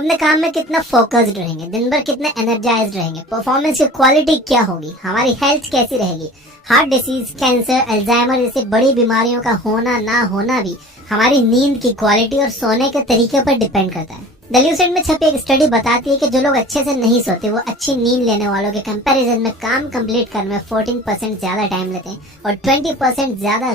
अपने काम में कितना फोकस्ड रहेंगे, दिन भर कितने एनर्जाइज्ड रहेंगे, परफॉर्मेंस की क्वालिटी क्या होगी, हमारी हेल्थ कैसी रहेगी। हार्ट डिसीज, कैंसर, अल्जाइमर जैसी बड़ी बीमारियों का होना ना होना भी हमारी नींद की क्वालिटी और सोने के तरीके पर डिपेंड करता है। द ल्यूसेंट में छपी एक स्टडी बताती है कि जो लोग अच्छे से नहीं सोते वो अच्छी नींद लेने वालों के कंपैरिजन में काम कंप्लीट करने में 14% ज्यादा टाइम लेते हैं और 20% ज्यादा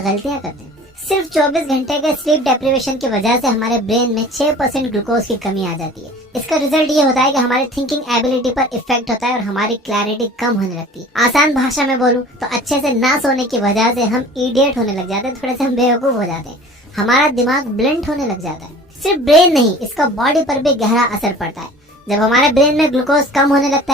गलतियां करते हैं। सिर्फ 24 घंटे के स्लीप डेप्रिवेशन की वजह से हमारे ब्रेन में 6% ग्लूकोज की कमी आ जाती है। इसका रिजल्ट ये होता है कि हमारे थिंकिंग एबिलिटी पर इफेक्ट होता है और हमारी क्लैरिटी कम होने लगती है। आसान भाषा में बोलूं तो अच्छे से ना सोने की वजह से हम इडियट होने लग जाते हैं, थोड़े से हम बेवकूफ हो जाते हैं, हमारा दिमाग ब्लंट होने लग जाता है। सिर्फ ब्रेन नहीं, इसका बॉडी पर भी गहरा असर पड़ता है। जब हमारे ब्रेन में ग्लूकोज कम होने लगता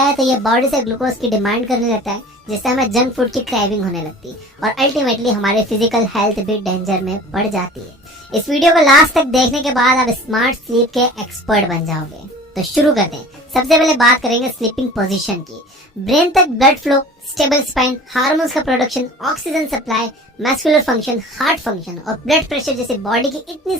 है तो ये बॉडी से ग्लूकोज की डिमांड करने लगता है, जिससे हमें जंक फूड की क्रेविंग होने लगती है और अल्टीमेटली हमारे फिजिकल हेल्थ भी डेंजर में पड़ जाती है। इस वीडियो को लास्ट तक देखने के बाद आप स्मार्ट स्लीप के एक्सपर्ट बन जाओगे। तो शुरू करते हैं। सबसे पहले बात करेंगे स्लीपिंग पोजीशन की। ब्रेन तक blood flow, stable spine, hormones का production, oxygen supply, muscular function, heart function और ब्लड प्रेशर जैसी बॉडी की इतनी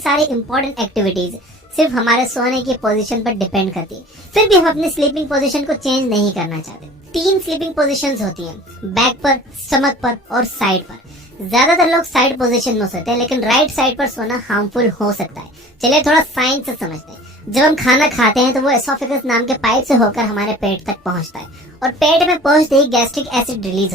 सारी इंपॉर्टेंट एक्टिविटीज सिर्फ हमारे सोने की पोजीशन पर डिपेंड करती है। फिर भी हम अपनी स्लीपिंग पोजीशन को चेंज नहीं करना चाहते। 3 स्लीपिंग पोजीशंस होती हैं, बैक पर, स्टमक पर और साइड पर। ज्यादातर लोग साइड पोजीशन में सोते हैं, लेकिन राइट साइड पर सोना हार्मफुल हो सकता है। चलिए थोड़ा साइंस से समझते हैं। जब हम खाना खाते हैं तो वो एसोफेगस नाम के पाइप से होकर हमारे पेट तक पहुंचता है और पेट में पहुंचते ही गैस्ट्रिक एसिड रिलीज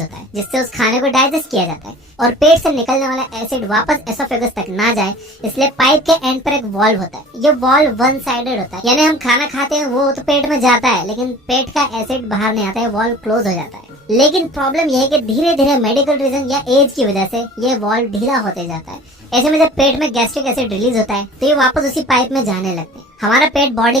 होता है, जिससे उस खाने को डाइजेस्ट किया जाता है और पेट से निकलने वाला एसिड वापस एसोफेगस तक ना जाए, इसलिए पाइप के एंड पर एक वॉल्व होता है। ये वॉल्व वन साइडेड होता है, यानी हम खाना खाते हैं वो तो पेट में जाता है, लेकिन पेट का एसिड बाहर नहीं आता है, वॉल्व क्लोज हो जाता है। लेकिन प्रॉब्लम यह है कि धीरे धीरे मेडिकल रीजन या एज की वजह से ये वॉल्व ढीला होते जाता है। ऐसे में जब पेट में गैस्ट्रिक एसिड रिलीज होता है तो ये वापस उसी पाइप में जाने लगते हैं। हमारा पेट बॉडी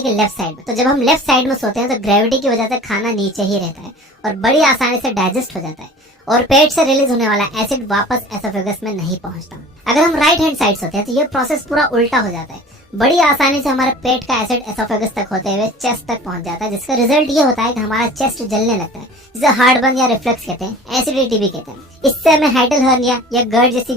के लेफ्ट साइड में, तो जब हम लेफ्ट साइड में सोते हैं तो ग्रेविटी की वजह से खाना नीचे ही रहता है और बड़ी आसानी से डाइजेस्ट हो जाता है और पेट से रिलीज होने वाला एसिड वापस एसोफेगस में नहीं पहुंचता। अगर हम राइट हैंड साइड सोते हैं तो ये प्रोसेस पूरा उल्टा हो जाता है। बड़ी आसानी से हमारे पेट का एसिड एसोफेगस तक होते हुए चेस्ट तक पहुंच जाता है, जिसका रिजल्ट ये होता है कि हमारा चेस्ट जलने लगता है, जिसे हार्टबर्न या रिफ्लक्स कहते हैं, एसिडिटी भी कहते हैं। इससे हमें हाइडल हर्निया या गर्ड जैसी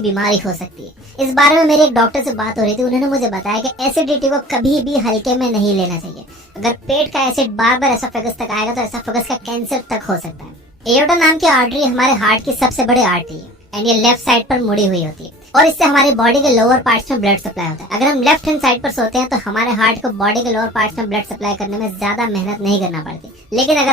बीमारी हो सकती है। इस बारे में मेरे एक डॉक्टर से बात हो रही थी, उन्होंने मुझे बताया कि एसिडिटी को कभी भी हल्के में नहीं लेना चाहिए। अगर पेट का एसिड बार बार एसोफेगस तक आएगा तो एसोफेगस का कैंसर तक हो सकता है। एओर्टा नाम की आर्टरी हमारे हार्ट की सबसे बड़ी आर्टरी है एंड ये लेफ्ट साइड पर मुड़ी हुई होती है और इससे हमारी बॉडी के लोअर पार्ट्स में ब्लड सप्लाई होता है। अगर हम लेफ्ट हैंड साइड पर सोते हैं तो हमारे हार्ट को बॉडी के लोअर पार्ट्स में ब्लड सप्लाई करने में ज्यादा मेहनत नहीं करना पड़ती, लेकिन अगर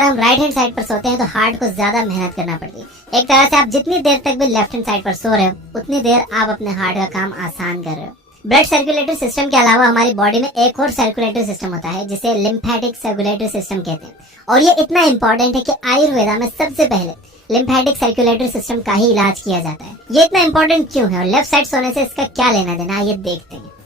हम राइट हैंड साइड पर सोते हैं तो हार्ट को ज्यादा मेहनत करना पड़ती है। एक तरह से आप जितनी देर तक भी लेफ्ट हैंड साइड पर सो रहे हो उतनी देर आप अपने हार्ट का काम आसान कर रहे हो। ब्लड सर्कुलेटरी सिस्टम के अलावा हमारी बॉडी में एक और सर्कुलेटरी सिस्टम होता है जिसे लिम्फेटिक सर्कुलेटरी सिस्टम कहते हैं और ये इतना इंपॉर्टेंट है कि आयुर्वेदा में सबसे पहले लिम्फेटिक सर्कुलेटरी सिस्टम का ही इलाज किया जाता है। ये इतना इंपॉर्टेंट क्यों है और लेफ्ट साइड सोने से इसका क्या लेना देना, ये देखते हैं।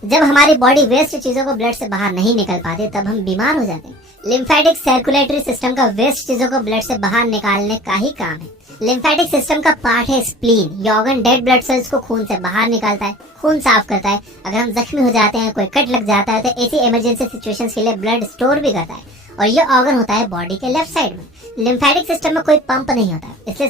जब हमारी बॉडी वेस्ट चीजों को ब्लड से बाहर नहीं निकल पाती तब हम बीमार हो जाते हैं। लिम्फेटिक सर्कुलेटरी सिस्टम का वेस्ट चीजों को ब्लड से बाहर निकालने का ही काम है। लिम्फेटिक सिस्टम का पार्ट है स्प्लीन। ये ऑर्गन डेड ब्लड सेल्स को खून से बाहर निकालता है, खून साफ करता है। अगर हम जख्मी हो जाते हैं, कोई कट लग जाता है तो ऐसी इमरजेंसी सिचुएशंस के लिए ब्लड स्टोर भी करता है और ये ऑर्गन होता है बॉडी के लेफ्ट साइड में। लिम्फेटिक सिस्टम में कोई पंप नहीं होता, इसलिए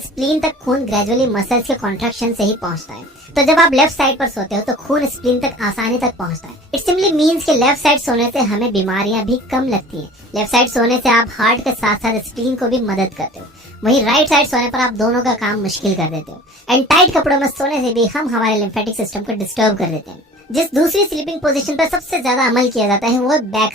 स्प्लीन तक खून ग्रेजुअली मसल्स के कॉन्ट्रैक्शन से ही पहुंचता है। तो जब आप लेफ्ट साइड पर सोते हो तो खून स्प्लीन तक आसानी तक पहुंचता है। इट सिंपली मींस कि लेफ्ट साइड सोने से हमें बीमारियां भी कम लगती हैं। लेफ्ट साइड सोने से आप हार्ट के साथ साथ स्प्लीन को भी मदद करते हो, वहीं राइट साइड सोने पर आप दोनों का काम मुश्किल कर देते हो। एंड टाइट कपड़ों में सोने से भी हम हमारे लिम्फेटिक सिस्टम को डिस्टर्ब कर देते हैं। जिस दूसरी स्लीपिंग पोजीशन पर सबसे ज्यादा अमल किया जाता है वो है बैक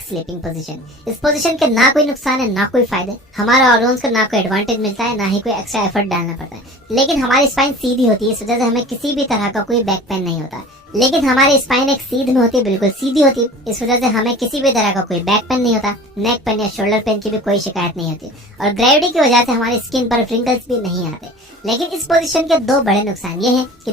स्लीपिंग पोजीशन। इस पोजीशन के ना कोई नुकसान है ना कोई फायदे, हमारे ऑर्गन्स को ना कोई एडवांटेज मिलता है ना ही कोई एक्स्ट्रा एफर्ट डालना पड़ता है, लेकिन हमारी स्पाइन सीधी होती है, इस वजह से हमें किसी भी तरह का कोई बैक पेन नहीं होता। लेकिन हमारी स्पाइन एक सीध में होती है, बिल्कुल सीधी होती है, इस वजह से हमें किसी भी तरह का कोई बैक पेन नहीं होता, नेक पेन या शोल्डर पेन की भी कोई शिकायत नहीं होती और ग्रेविटी की वजह से हमारी स्किन पर रिंकल्स भी नहीं आते। लेकिन इस पोजीशन के 2 बड़े नुकसान ये हैं कि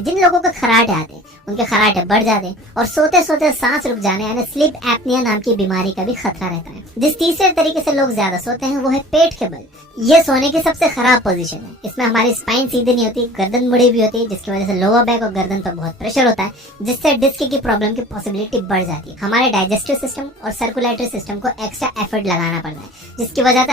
जिन लोगों को खराटे आते हैं उनके खराटे बढ़ जाते हैं और सोते सोते सांस रुक जाने यानी स्लीप एपनिया नाम की बीमारी का भी खतरा रहता है। जिस तीसरे तरीके से लोग ज्यादा सोते हैं वो है पेट के बल। ये सोने की सबसे खराब पोजीशन है। इसमें हमारी स्पाइन सीधी नहीं होती, गर्दन मुड़ी भी होती है, जिसकी वजह से लोअर बैक और गर्दन पर बहुत प्रेशर होता है, जिससे डिस्क की प्रॉब्लम की पॉसिबिलिटी बढ़ जाती है। हमारे डाइजेस्टिव सिस्टम और सर्कुलेटरी सिस्टम को एक्स्ट्रा एफर्ट लगाना पड़ता है, जिसकी वजह से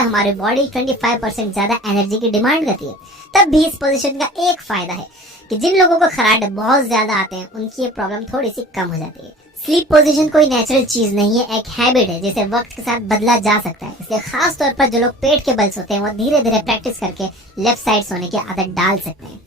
हमारी बॉडी 25% ज्यादा एनर्जी की डिमांड करती है। तब भी इस पोजीशन का एक फायदा है कि जिन लोगों को खराटे बहुत ज्यादा आते हैं उनकी ये प्रॉब्लम थोड़ी सी कम हो जाती है। स्लीप पोजीशन कोई नेचुरल चीज नहीं है, एक हैबिट है जिसे वक्त के साथ बदला जा सकता है। इसलिए खास तौर पर जो लोग पेट के बल सोते हैं वो धीरे धीरे प्रैक्टिस करके लेफ्ट साइड सोने की आदत डाल सकते हैं।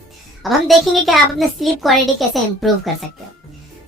अब हम देखेंगे कि आप अपने स्लीप क्वालिटी कैसे इंप्रूव कर सकते हो।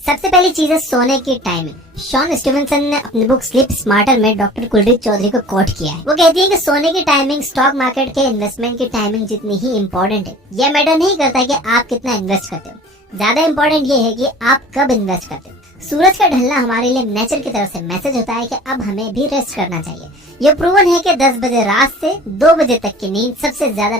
सबसे पहली चीज है सोने की टाइमिंग। शॉन स्टीवनसन ने अपनी बुक स्लीप स्मार्टर में डॉक्टर कुलदीप चौधरी को कोट किया है। वो कहती है कि सोने की टाइमिंग स्टॉक मार्केट के इन्वेस्टमेंट की टाइमिंग जितनी ही इम्पोर्टेंट है। यह मैटर नहीं करता कि आप कितना इन्वेस्ट करते हो, ज्यादा इम्पोर्टेंट ये है कि आप कब इन्वेस्ट करते हो। सूरज का ढलना हमारे लिए नेचर की तरफ से मैसेज होता है कि अब हमें भी रेस्ट करना चाहिए। यह प्रूवन है कि 10 बजे रात से 2 बजे तक की नींद सबसे ज्यादा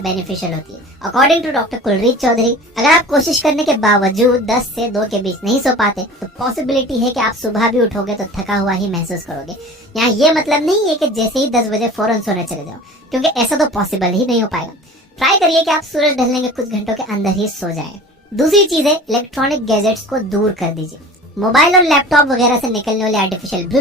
बेनिफिशियल होती है। According to doctor Kuldeep Chaudhary, अगर आप कोशिश करने के बावजूद 10 से 2 के बीच नहीं सो पाते तो पॉसिबिलिटी है कि आप सुबह भी उठोगे तो थका हुआ ही महसूस करोगे। यहाँ ये मतलब नहीं है कि जैसे ही 10 बजे फौरन सोने चले जाओ, क्योंकि ऐसा तो पॉसिबल ही नहीं हो पाएगा। ट्राई करिए कि आप सूरज ढलने के कुछ घंटों के अंदर ही सो जाए। दूसरी चीज है इलेक्ट्रॉनिक गैजेट्स को दूर कर दीजिए। मोबाइल और लैपटॉप वगैरह से निकलने वाली आर्टिफिशियल ब्लू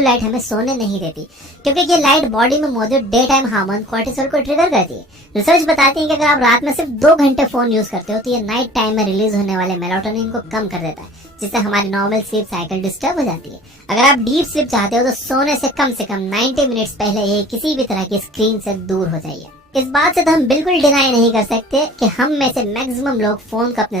लाइट हमें सोने नहीं देती, क्योंकि ये लाइट बॉडी में मौजूद डे टाइम हार्मोन कोर्टिसोल को ट्रिगर करती है। रिसर्च बताती है कि अगर आप रात में सिर्फ 2 घंटे फोन यूज करते हो तो ये नाइट टाइम में रिलीज होने वाले मेलाटोनिन को कम कर देता है, जिससे हमारी नॉर्मल स्लीप साइकिल डिस्टर्ब हो जाती है। अगर आप डीप स्लीप चाहते हो तो सोने से कम 90 मिनट्स पहले ये किसी भी तरह की स्क्रीन से दूर हो जाइए। इस बात से तो हम बिल्कुल डिनाई नहीं कर सकते कि हम में से मैक्सिमम लोग फोन को अपने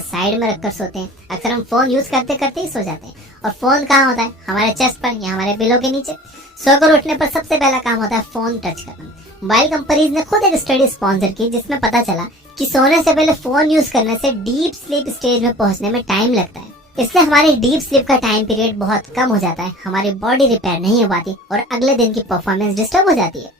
साइड में रखकर सोते हैं। अक्सर हम फोन यूज करते करते ही सो जाते हैं, और फोन कहाँ होता है? हमारे चेस्ट पर या हमारे बिलों के नीचे। सोकर उठने पर सबसे पहला काम होता है फोन टच करना। मोबाइल कंपनीज ने खुद एक स्टडी स्पॉन्सर की जिसमें पता चला कि सोने से पहले फोन यूज करने से डीप स्लीप स्टेज में पहुंचने में टाइम लगता है। इससे हमारी डीप स्लीप का टाइम पीरियड बहुत कम हो जाता है, हमारी बॉडी रिपेयर नहीं हो पाती और अगले दिन की परफॉर्मेंस डिस्टर्ब हो जाती है।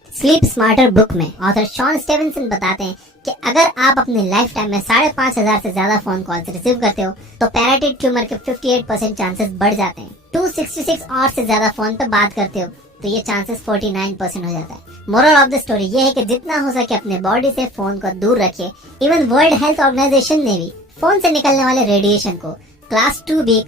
स्लीप स्मार्टर बुक में ऑथर शॉन स्टीवनसन बताते हैं कि अगर आप अपनी लाइफ टाइम में 5,500 से ज्यादा फोन कॉल्स रिसीव करते हो तो पैराटाइड ट्यूमर के 58% चांसेस बढ़ जाते हैं। 266 आवर्स से ज्यादा फोन पे बात करते हो तो ये चांसेस 49% हो जाता है। मोरल ऑफ द स्टोरी ये है कि जितना हो सके अपने बॉडी से फोन को दूर रखिए। इवन वर्ल्ड हेल्थ ऑर्गेनाइजेशन ने भी फोन से निकलने वाले रेडिएशन को क्लास 2B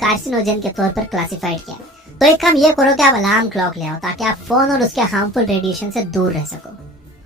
कार्सिनोजन के तौर पर क्लासिफाइड किया। तो एक काम ये करो कि आप अलार्म क्लॉक ले आओ ताकि आप फोन और उसके हार्मफुल रेडिएशन से दूर रह सको।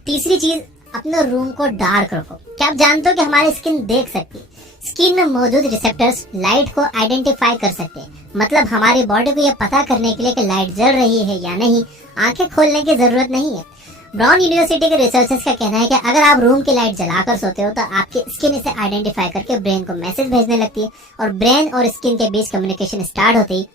तीसरी चीज, अपने रूम को डार्क रखो। क्या आप जानते हो कि हमारी स्किन देख सकती है? स्किन में मौजूद रिसेप्टर्स लाइट को आइडेंटिफाई कर सकते हैं। मतलब हमारी बॉडी को यह पता करने के लिए कि लाइट जल रही है या नहीं आंखें खोलने की जरूरत नहीं है। ब्राउन यूनिवर्सिटी के रिसर्चर्स का कहना है कि अगर आप रूम की लाइट जलाकर सोते हो तो आपकी स्किन इसे आइडेंटिफाई करके ब्रेन को मैसेज भेजने लगती है, और ब्रेन और स्किन के बीच कम्युनिकेशन स्टार्ट होते ही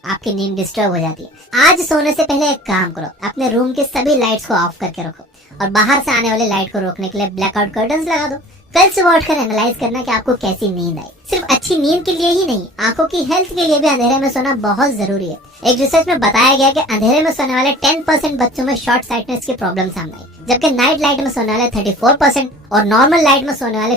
आपकी नींद डिस्टर्ब हो जाती है। आज सोने से पहले एक काम करो, अपने रूम के सभी लाइट्स को ऑफ करके रखो और बाहर से आने वाली लाइट को रोकने के लिए ब्लैकआउट कर्टन्स लगा दो। कल सुबह उठकर एनालाइज करना कि आपको कैसी नींद आई। सिर्फ अच्छी नींद के लिए ही नहीं, आंखों की हेल्थ के लिए भी अंधेरे में सोना बहुत जरूरी है। एक रिसर्च में बताया गया कि अंधेरे में सोने वाले 10% बच्चों में शॉर्ट साइटनेस की प्रॉब्लम सामने आई, जबकि नाइट लाइट में सोने वाले 34% और नॉर्मल लाइट में सोने वाले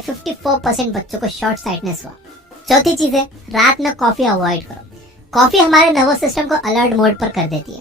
54% बच्चों को शॉर्ट साइटनेस हुआ। चौथी चीज है, रात में कॉफी अवॉइड करो। कॉफी हमारे नर्वस सिस्टम को अलर्ट मोड पर कर देती है।